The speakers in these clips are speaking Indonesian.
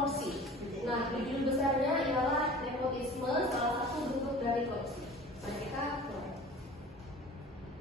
korupsi. Nah, judul besarnya ialah nepotisme, salah satu bentuk dari korupsi. Nah, kita mulai.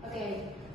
Oke,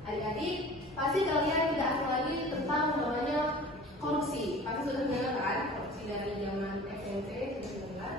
adik-adik, pasti kalian tidak asing lagi tentang namanya korupsi. Pasti sudah dengar kan korupsi dari zaman SMP sudah dengar.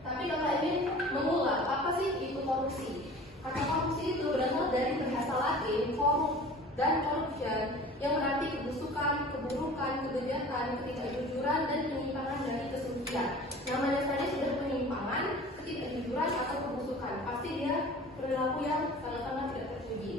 Tapi kalau ingin mengulang, apa sih itu korupsi? Kata korupsi itu berasal dari bahasa Latin korup dan corruption, yang berarti kebusukan, keburukan, kejahatan, ketidakjujuran, dan penyimpangan dari kesucian. Namanya saja sudah penyimpangan, ketidakjujuran atau kebusukan. Pasti dia perilaku yang sangat-sangat tidak terpuji.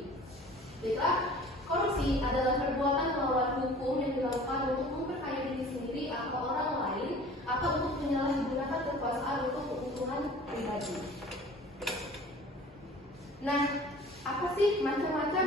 Baiklah, korupsi adalah perbuatan melawan hukum yang dilakukan untuk memperkaya diri sendiri atau orang lain, atau untuk menyalahgunakan kekuasaan untuk keuntungan pribadi. Nah, apa sih macam-macam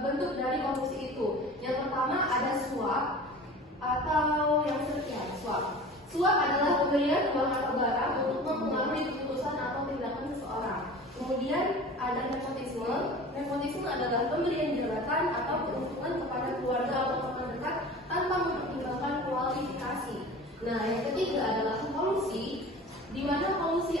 bentuk dari korupsi itu? Yang pertama ada suap atau yang sekian suap. Suap adalah pemberian uang atau barang untuk mempengaruhi keputusan atau tindakan seseorang. Kemudian ada nepotisme. Nepotisme adalah pemberian jabatan atau keuntungan kepada keluarga atau teman dekat tanpa mempertimbangkan kualifikasi. Nah, yang ketiga adalah kolusi, di mana kolusi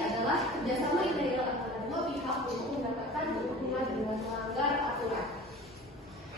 adalah kerjasama ilegal antara dua pihak untuk mendapatkan keuntungan dengan melanggar aturan.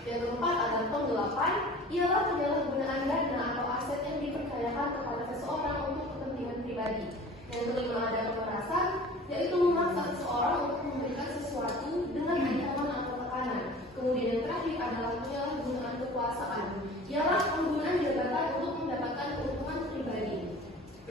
Yang keempat adalah penggelapan, ialah penyalahgunaan dana atau aset yang dipercayakan kepada seseorang untuk kepentingan pribadi. Yang kelima ada pemerasan, yaitu memaksa seseorang untuk memberikan sesuatu dengan ancaman atau tekanan. Kemudian yang terakhir adalah penyalahgunaan kekuasaan, ialah penggunaan jabatan untuk mendapatkan keuntungan pribadi.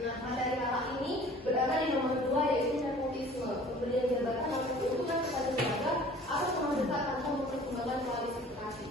Nah, materi kakak ini berada di nomor 2, yaitu nepotisme, pemberian jabatan atau keuntungan kepada keluarga atau teman dekat tanpa mempertimbangkan kualifikasi.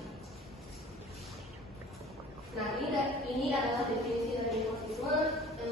Nah, ini adalah definisi dari nepotisme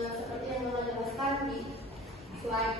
seperti yang telah jelaskan di slide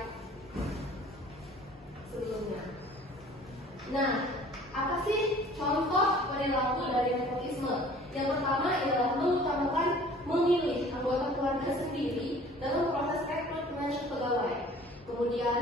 sebelumnya. Nah, apa sih contoh perilaku dari nepotisme? Yang pertama ialah mengutamakan memilih anggota keluarga sendiri dalam proses rekrutmen pegawai. Kemudian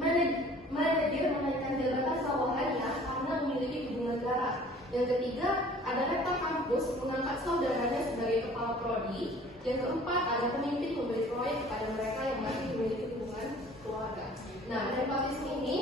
manajer menaikkan jabatan bawahannya karena memiliki hubungan darah. Yang ketiga ada rektor kampus mengangkat saudaranya sebagai kepala prodi. Yang keempat ada pemimpin memberi proyek kepada mereka yang masih memiliki hubungan keluarga. Nah, nepotisme ini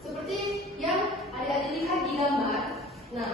seperti yang adik-adik lihat di gambar. Nah,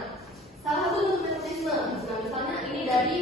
salah satu bentuk nepotisme. Nah, misalnya ini dari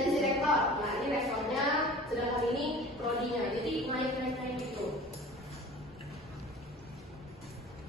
si rektor. Nah, ini rektornya, sedangkan ini prodinya. Jadi naik gitu.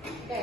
Oke.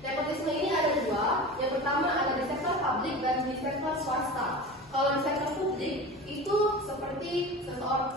Nepotisme ini ada dua. Yang pertama ada di sektor publik dan di sektor swasta. Kalau di sektor publik itu seperti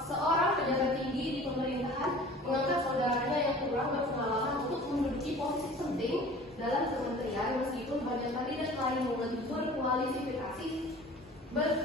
seorang pejabat tinggi di pemerintahan mengangkat saudaranya yang kurang berpengalaman untuk menduduki posisi penting dalam kementerian meskipun banyak kandidat lain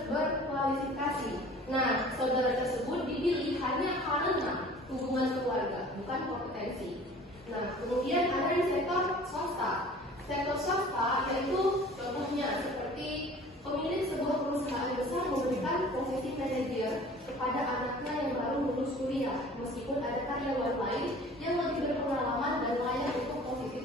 berkualifikasi. Nah, saudara tersebut dipilih hanya karena hubungan keluarga, bukan kompetensi. Nah, kemudian ada di sektor swasta. Sektor swasta yaitu contohnya seperti pemilik sebuah perusahaan besar memberikan posisi manajer kepada anaknya yang baru lulus kuliah, meskipun ada karyawan lain yang lebih berpengalaman dan layak untuk posisi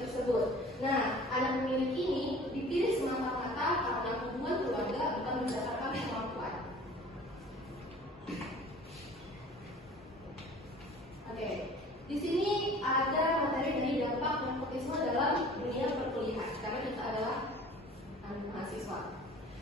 tersebut. Nah, anak pemilik ini dipilih semata-mata karena hubungan keluarga, bukan berdasarkan kemampuan. Oke, di sini ada materi dari dampak nepotisme dalam dunia perkuliahan, karena kita adalah mahasiswa.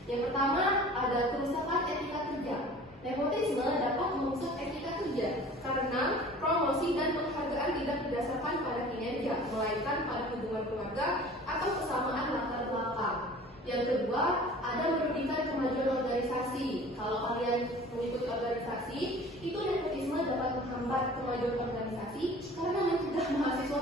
Yang pertama ada kerusakan etika kerja. Nepotisme dapat merusak etika kerja karena promosi dan penghargaan tidak berdasarkan pada kinerja, melainkan pada hubungan keluarga atau kesamaan latar belakang. Yang kedua, ada merugikan kemajuan organisasi. Kalau kalian mengikuti organisasi, itu nepotisme dapat menghambat kemajuan organisasi karena mencegah mahasiswa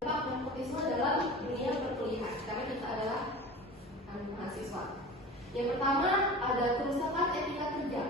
dapat nepotisme dalam dunia perkuliahan, karena kita adalah mahasiswa. Yang pertama, ada kerusakan etika kerja.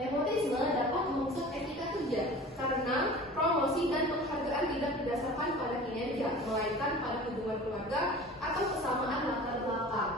Nepotisme dapat merusak etika kerja karena promosi dan penghargaan tidak berdasarkan pada kinerja, melainkan pada hubungan keluarga atau kesamaan latar belakang.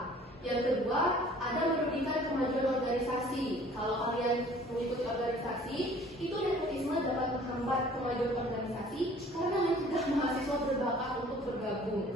Yang kedua, ada merugikan kemajuan organisasi. Kalau kalian mengikuti organisasi, itu nepotisme dapat menghambat kemajuan organisasi karena mencegah mahasiswa berbakat untuk bergabung.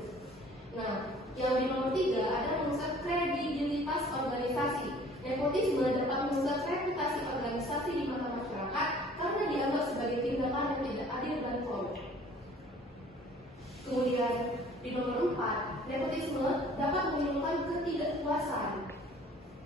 Nah, yang di nomor 3 ada merusak kredibilitas organisasi.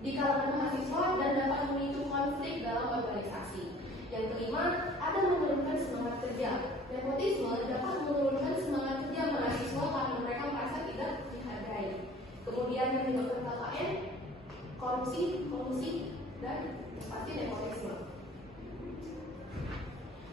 di kalangan mahasiswa dan dapat memicu konflik dalam organisasi. Yang kelima, ada menurunkan semangat kerja. Nepotisme dapat menurunkan semangat kerja mahasiswa karena mereka merasa tidak dihargai. Kemudian menyebabkan KKN, korupsi, dan pasti nepotisme.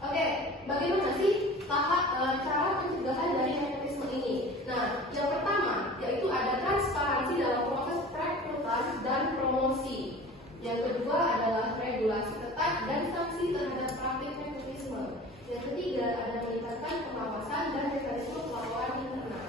Oke, bagaimana sih cara pencegahan dari nepotisme ini? Nah, yang pertama yaitu ada transparansi dalam proses rekrutan dan promosi. Yang kedua adalah regulasi ketat dan sanksi terhadap praktik nepotisme. Yang ketiga ada meningkatkan pengawasan dan mekanisme pelaporan internal.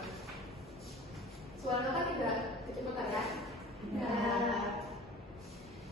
Suara kakak tidak kecepatan ya? Ya.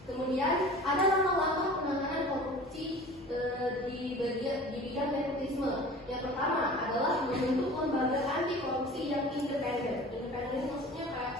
Kemudian ada langkah-langkah penanganan korupsi di bidang nepotisme. Yang pertama adalah membentuk lembaga anti korupsi yang independen. Independen maksudnya kayak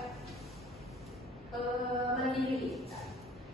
mandiri.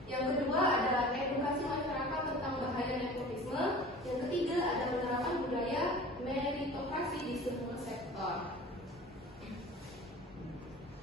Yang kedua ada edukasi masyarakat tentang bahaya nepotisme. Yang ketiga ada menerapkan budaya meritokrasi di semua sektor.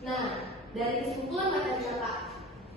Nah, dari kesimpulan materi kakak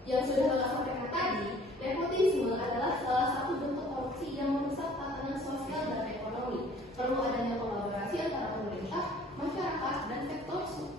yang sudah kakak sampaikan tadi, nepotisme adalah salah satu bentuk korupsi yang merusak tatanan sosial dan ekonomi. Perlu adanya kolaborasi antara pemerintah, masyarakat,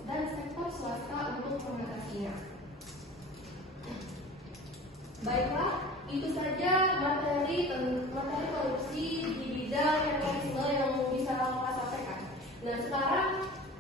dan sektor swasta untuk mengatasinya. Baiklah, itu saja materi korupsi di bidang nepotisme yang bisa kakak sampaikan. Nah, sekarang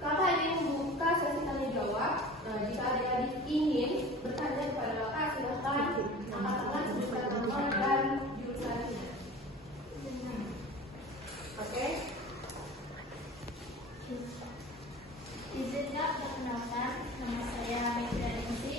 kakak ingin membuka sesi tanya jawab. Nah, jika adik-adik ingin bertanya kepada kakak, silakan angkat tangan, sebutkan nama dan jurusannya. Oke? Izin Kak, perkenalkan, nama saya Meida Ningsi.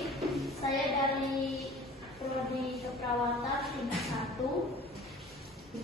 Saya dari Prodi Keperawatan tingkat 1.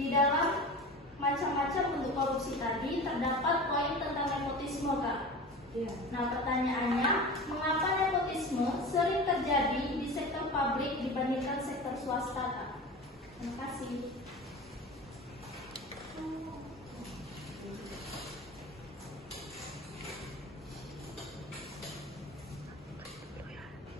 Di dalam macam-macam bentuk korupsi tadi terdapat poin tentang nepotisme, Kak. Ya. Nah, pertanyaannya, mengapa nepotisme sering terjadi di sektor publik dibandingkan sektor swasta, Kak? Terima kasih.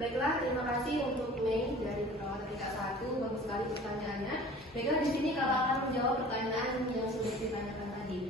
Baiklah, terima kasih untuk Mei dari Perawat tingkat 1. Bagus sekali pertanyaannya. Baiklah, di sini kakak akan menjawab pertanyaan yang sudah ditanyakan tadi.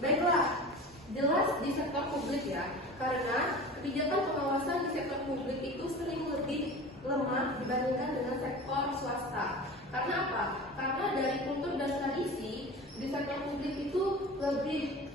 Baiklah, jelas di sektor publik ya, karena kebijakan pengawasan di sektor publik itu sering lebih lemah dibandingkan dengan sektor swasta. Karena apa? Karena dari kultur dan tradisi di sektor publik itu lebih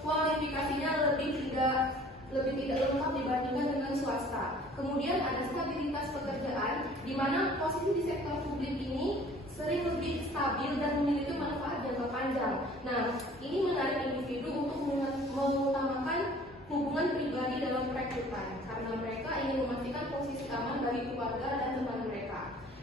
kualifikasinya lebih tidak lengkap dibandingkan dengan swasta. Kemudian ada stabilitas pekerjaan, di mana posisi di sektor publik ini sering lebih stabil dan memiliki manfaat jangka panjang. Nah, ini menarik individu untuk mengutamakan hubungan pribadi dalam perekrutan, karena mereka ingin memastikan posisi aman bagi keluarga dan teman mereka.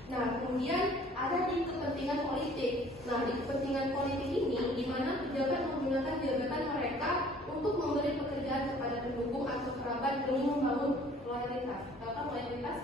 Nah, kemudian ada di kepentingan politik. Nah, di kepentingan politik ini, di mana pejabat menggunakan jabatan mereka untuk memberi pekerjaan kepada pendukung atau kerabat demi membangun loyalitas. Tahu kan loyalitas?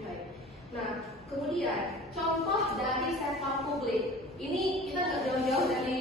Baik. Nah, kemudian contoh dari sektor publik. Ini kita nggak jauh-jauh dari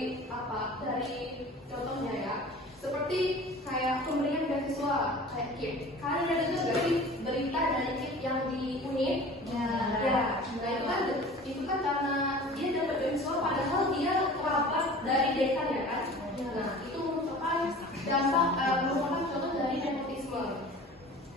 contohnya ya. Seperti kayak pemberian beasiswa kayak KIP. Kalian ada dengar nggak sih berita dari KIP yang di UNIF? Ya. Nah, itu kan karena dia dapat beasiswa padahal dia kerabat dari dekan ya kan. Nah, itu merupakan contoh dari nepotisme.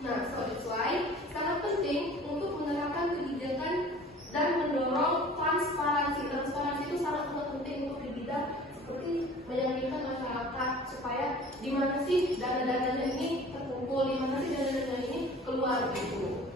Nah, so that's why sangat penting untuk menerapkan kebijakan dan mendorong transparansi. Transparansi itu sangat penting untuk di bidang seperti meyakinkan masyarakat supaya di mana sih dana-dananya ini terkumpul, di mana sih dana-dana ini keluar gitu.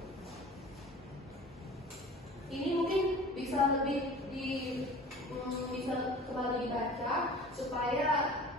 Ini mungkin bisa bisa kembali dibaca supaya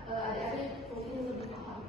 adik-adik mungkin lebih paham.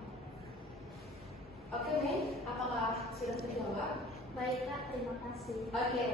Oke, Mei, apakah sudah terjawab? Baik, Kak, terima kasih. Oke.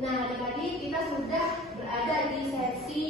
Nah, tadi kita sudah berada di sesi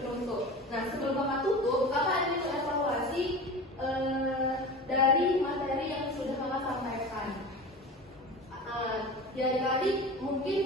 penutup. Nah, sebelum Bapak tutup, Bapak ingin evaluasi dari materi yang sudah Bapak sampaikan. Jadi tadi mungkin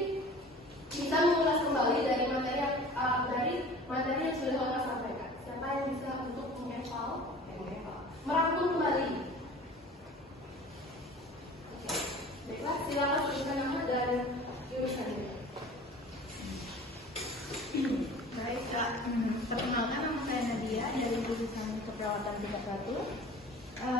bisa mengulas kembali dari materi yang sudah Bapak sampaikan. Siapa yang bisa untuk merangkum kembali?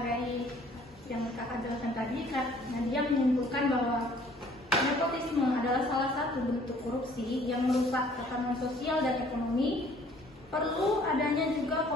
dari yang kakak jelaskan tadi, nah dia menyimpulkan bahwa nepotisme adalah salah satu bentuk korupsi yang merusak tatanan sosial dan ekonomi. Perlu adanya juga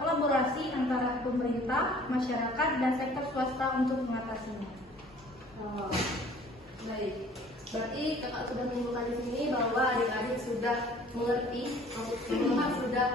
kolaborasi antara pemerintah, masyarakat, dan sektor swasta untuk mengatasinya. Oh, baik. Berarti kakak sudah menyimpulkan di sini bahwa adik-adik sudah mengerti, bahwa sudah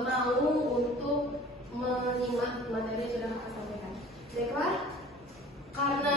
mau untuk menyimak materi yang sudah kakak sampaikan. Baiklah, karena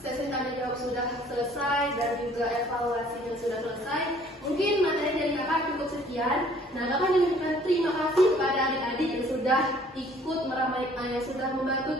sesi tanya jawab sudah selesai dan juga evaluasinya sudah selesai, mungkin materi dari kakak cukup sekian. Nah, kakak mengucapkan terima kasih kepada adik-adik yang sudah ikut meramaikan, yang sudah membantu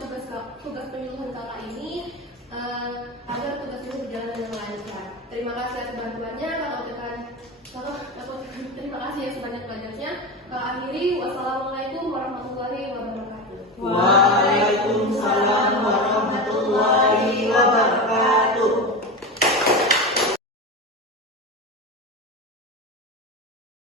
tugas penyuluhan kakak ini agar tugasnya berjalan dengan lancar. Terima kasih atas bantuannya. Kakak terima kasih yang sebanyak-banyaknya. Kakak akhiri, wassalamualaikum